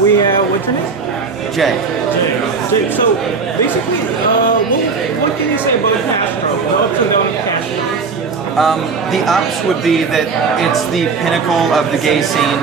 We have, what's your name? Jay. Jay. So, basically, what can you say about Castro? The ups and downs of Castro? The ups would be that it's the pinnacle of the gay scene.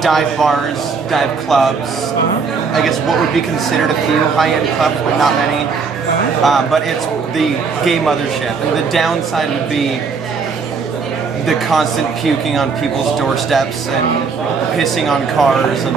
Dive bars, dive clubs. I guess what would be considered a few high-end clubs, but not many. But it's the gay mothership. And the downside would be the constant puking on people's doorsteps and pissing on cars and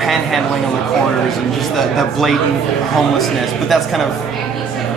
panhandling on the corners and just the blatant homelessness. But that's kind of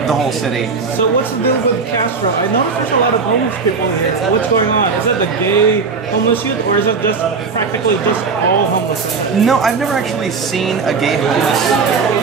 the whole city. So what's the deal with Castro? I noticed there's a lot of homeless people here. What's going on? Is it the gay homeless youth, or is it just practically just all homeless? No, I've never actually seen a gay homeless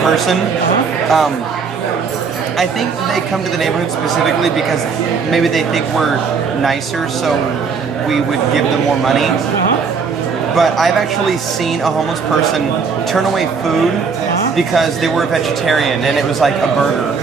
person. I think they come to the neighborhood specifically because maybe they think we're nicer, so we would give them more money. But I've actually seen a homeless person turn away food because they were a vegetarian and it was like a burger.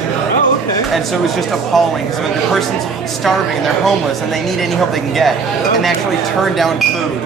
And so it was just appalling because the person's starving and they're homeless and they need any help they can get, and they actually turn down food.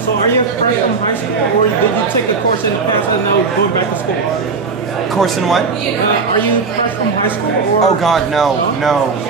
So are you fresh from high school, or did you take the course in the past and now going back to school? Course in what? Are you fresh from high school? Or? Oh God, no.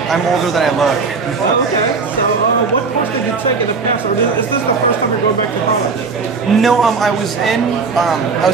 I'm older than I look. Okay. So what course did you take in the past, or is this the first time you're going back to college? No, I was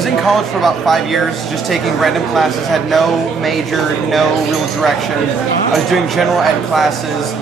in college for about 5 years, just taking random classes, had no major, no real direction. I was doing general ed classes,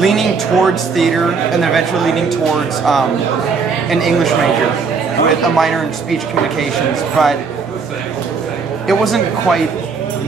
leaning towards theater, and then eventually leaning towards an English major with a minor in speech communications, but it wasn't quite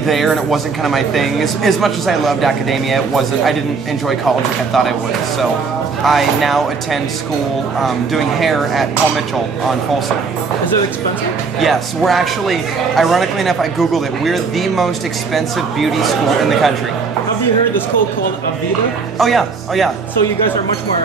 there, and it wasn't kind of my thing. As much as I loved academia, I didn't enjoy college like I thought I would. So I now attend school doing hair at Paul Mitchell on Folsom. Is it expensive? Yes, we're actually, ironically enough, I Googled it. We're the most expensive beauty school in the country. Have you heard this school called Avita? Oh yeah. So you guys are much more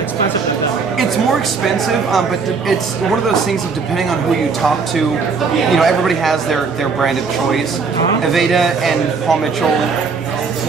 expensive than that. It's more expensive, but it's one of those things of depending on who you talk to, everybody has their brand of choice. Aveda and Paul Mitchell,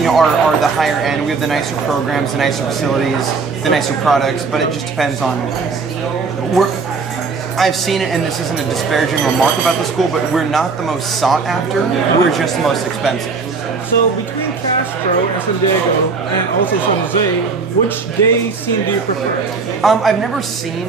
are the higher end. We have the nicer programs, the nicer facilities, the nicer products, but it just depends on, I've seen it, and this isn't a disparaging remark about the school, but we're not the most sought after, we're just the most expensive. So between Castro and San Diego, and also San Jose, which gay scene do you prefer? I've never seen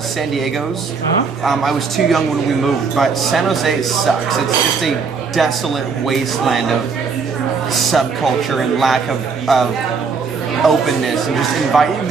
San Diego's. I was too young when we moved, but San Jose sucks. It's just a desolate wasteland of subculture and lack of openness, and just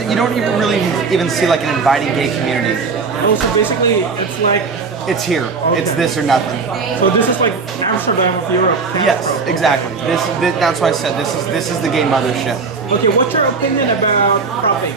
you don't even really even see like an inviting gay community. Oh, so basically it's like... It's here. Okay. It's this or nothing. So this is like Amsterdam of Europe. Yes, exactly. That's why I said this is the gay mothership. Okay, what's your opinion about cropping?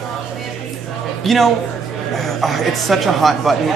It's such a hot button.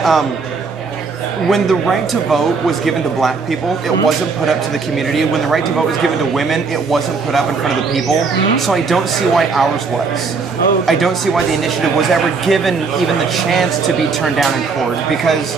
When the right to vote was given to black people, it wasn't put up to the community. When the right to vote was given to women, it wasn't put up in front of the people. So I don't see why ours was. I don't see why the initiative was ever given even the chance to be turned down in court, because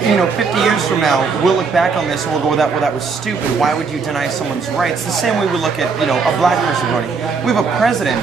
50 years from now, we'll look back on this and we'll go, well, that was stupid. Why would you deny someone's rights? The same way we look at, a black person voting. We have a president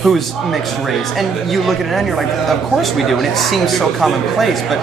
who's mixed race, and you look at it and you're like, of course we do, and it seems so commonplace, but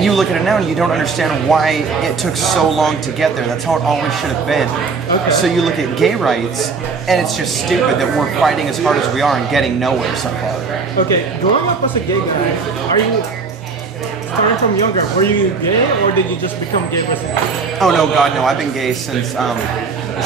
you look at it now and you don't understand why it took so long to get there. That's how it always should have been. Okay. So you look at gay rights, and it's just stupid that we're fighting as hard as we are and getting nowhere so far. Okay, growing up as a gay guy, are you, starting from younger, were you gay, or did you just become gay recently? Oh no, God no, I've been gay since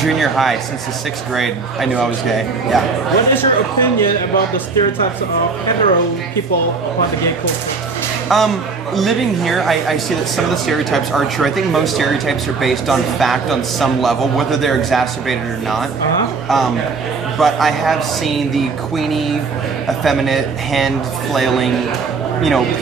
junior high, since the 6th grade. I knew I was gay, yeah. What is your opinion about the stereotypes of hetero people about the gay culture? Living here, I see that some of the stereotypes are true. I think most stereotypes are based on fact on some level, whether they're exacerbated or not. But I have seen the queenie, effeminate, hand-flailing,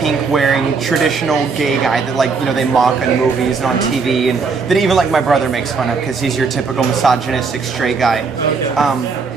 pink-wearing, traditional gay guy that, they mock in movies and on TV, and that even, my brother makes fun of because he's your typical misogynistic straight guy.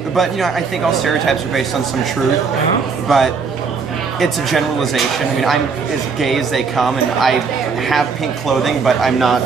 But, I think all stereotypes are based on some truth, but it's a generalization. I mean, I'm as gay as they come, and I have pink clothing, but I'm not,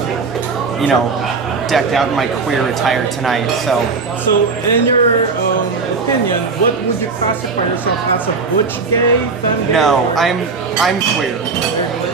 decked out in my queer attire tonight, so. So, in your opinion, what would you classify yourself as, a butch gay, femme gay? No, I'm queer.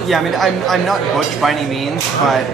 Yeah, I mean, I'm not butch by any means, but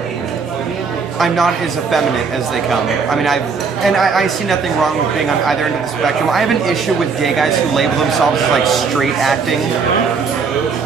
I'm not as effeminate as they come. I mean, I see nothing wrong with being on either end of the spectrum. I have an issue with gay guys who label themselves as like straight acting.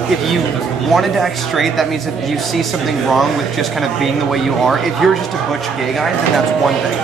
If you wanted to act straight, that means that you see something wrong with just kind of being the way you are. If you're just a butch gay guy, then that's one thing.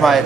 But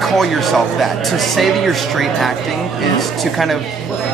call yourself that. To say that you're straight acting is to kind of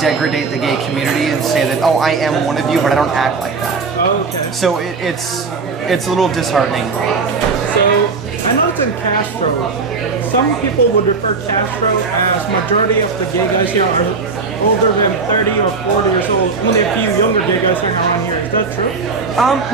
degrade the gay community and say that, oh, I am one of you, but I don't act like that. Okay. So it's a little disheartening. So I noticed in Castro, some people would refer Castro as majority of the gay guys here are older than 30 or 40 years old. Only a few younger gay guys hang around here. Is that true?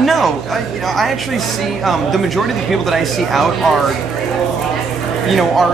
No. I actually see the majority of the people that I see out are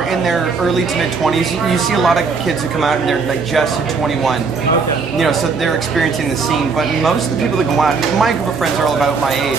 in their early to mid 20s. You see a lot of kids who come out and they're like just 21. Okay. So they're experiencing the scene. But most of the people that go out, my group of friends are all about my age,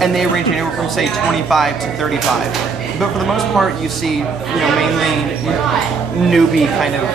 and they range anywhere from say 25 to 35. But for the most part, you see, mainly newbie kind of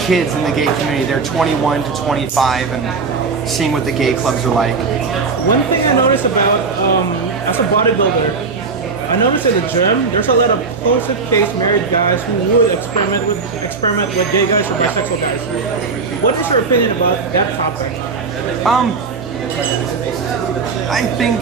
kids in the gay community. They're 21 to 25 and seeing what the gay clubs are like. One thing I noticed about as a bodybuilder, I noticed at the gym, there's a lot of closer case married guys who would experiment with gay guys or bisexual guys. What is your opinion about that topic? I think,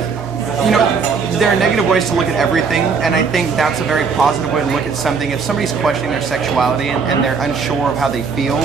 there are negative ways to look at everything, and I think that's a very positive way to look at something. If somebody's questioning their sexuality and they're unsure of how they feel,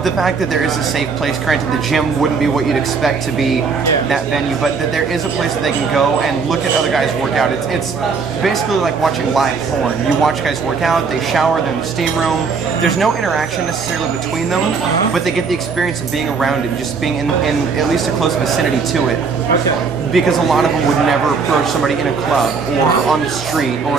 the fact that there is a safe place, granted the gym wouldn't be what you'd expect to be that venue, but that there is a place that they can go and look at other guys work out. It's basically like watching live porn. You watch guys work out, they shower, they're in the steam room. There's no interaction necessarily between them, but they get the experience of being around it, just being in at least a close vicinity to it. Okay. Because a lot of them would never approach somebody in a club or on the street or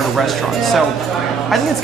in a restaurant. So I think it's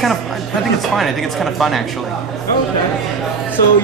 fine. I think it's kind of fun actually. Okay. So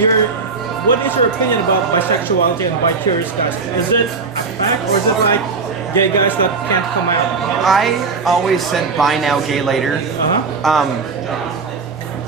what is your opinion about bisexuality and bi-curious guys? Is it fact or is it like gay guys that can't come out? I always said buy now, gay later.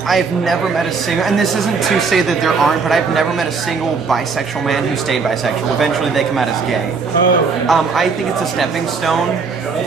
I've never met a single, and this isn't to say that there aren't, but I've never met a single bisexual man who stayed bisexual. Eventually they come out as gay. I think it's a stepping stone.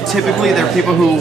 Typically they're people who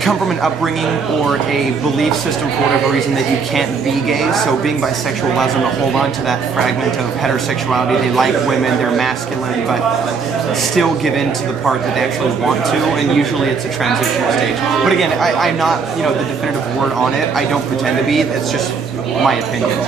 come from an upbringing or a belief system for whatever reason that you can't be gay, so being bisexual allows them to hold on to that fragment of heterosexuality. They like women, they're masculine, but still give in to the part that they actually want to, and usually it's a transitional stage. But again, I'm not the definitive word on it. I don't pretend to be, it's just my opinion.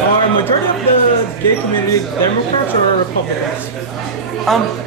Are a majority of the gay community Democrats or Republicans?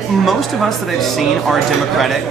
Most of us that I've seen are Democratic.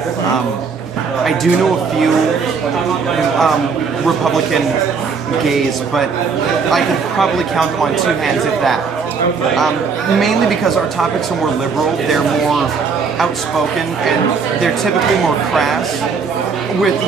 I do know a few Republican gays, but I could probably count them on two hands if that. Mainly because our topics are more liberal, they're more outspoken, and they're typically more crass. With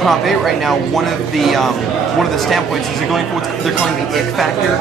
Prop 8 right now, one of the standpoints is they're going for what they're calling the ick factor.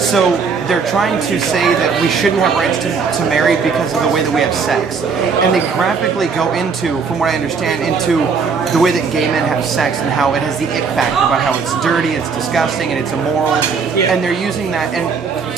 So they're trying to say that we shouldn't have rights to marry because of the way that we have sex. And they graphically go into, from what I understand, into the way that gay men have sex and how it has the ick factor, about how it's dirty, it's disgusting, and it's immoral. And they're using that, and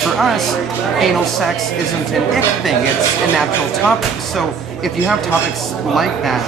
for us, anal sex isn't an ick thing, it's a natural topic. So if you have topics like that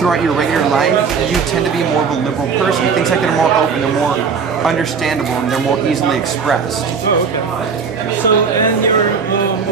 throughout your regular life, you tend to be more of a liberal person. Things like that are more open, they're more understandable, and they're more easily expressed. Oh, okay. So, and your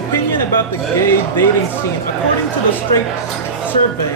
opinion about the gay dating scene, according to the straight survey,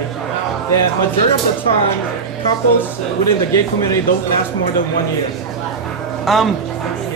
that majority of the time, couples within the gay community don't last more than 1 year.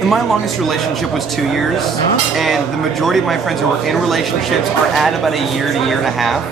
My longest relationship was 2 years, and the majority of my friends who are in relationships are at about a year to year and a half.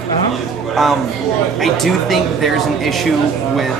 I do think there's an issue with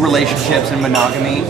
relationships and monogamy,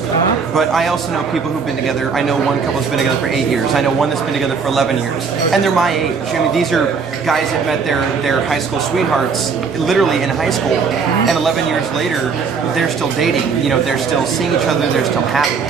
but I also know people who've been together. I know one couple that's been together for 8 years. I know one that's been together for 11 years, and they're my age. I mean, these are guys that met their high school sweethearts literally in high school, and 11 years later, they're still dating. They're still seeing each other. They're still happy.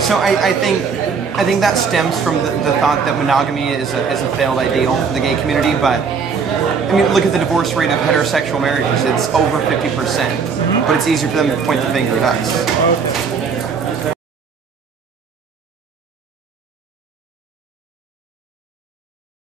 So I think that stems from the thought that monogamy is a failed ideal in the gay community, but I mean, look at the divorce rate of heterosexual marriages. It's over 50%, but it's easier for them to point the finger at us.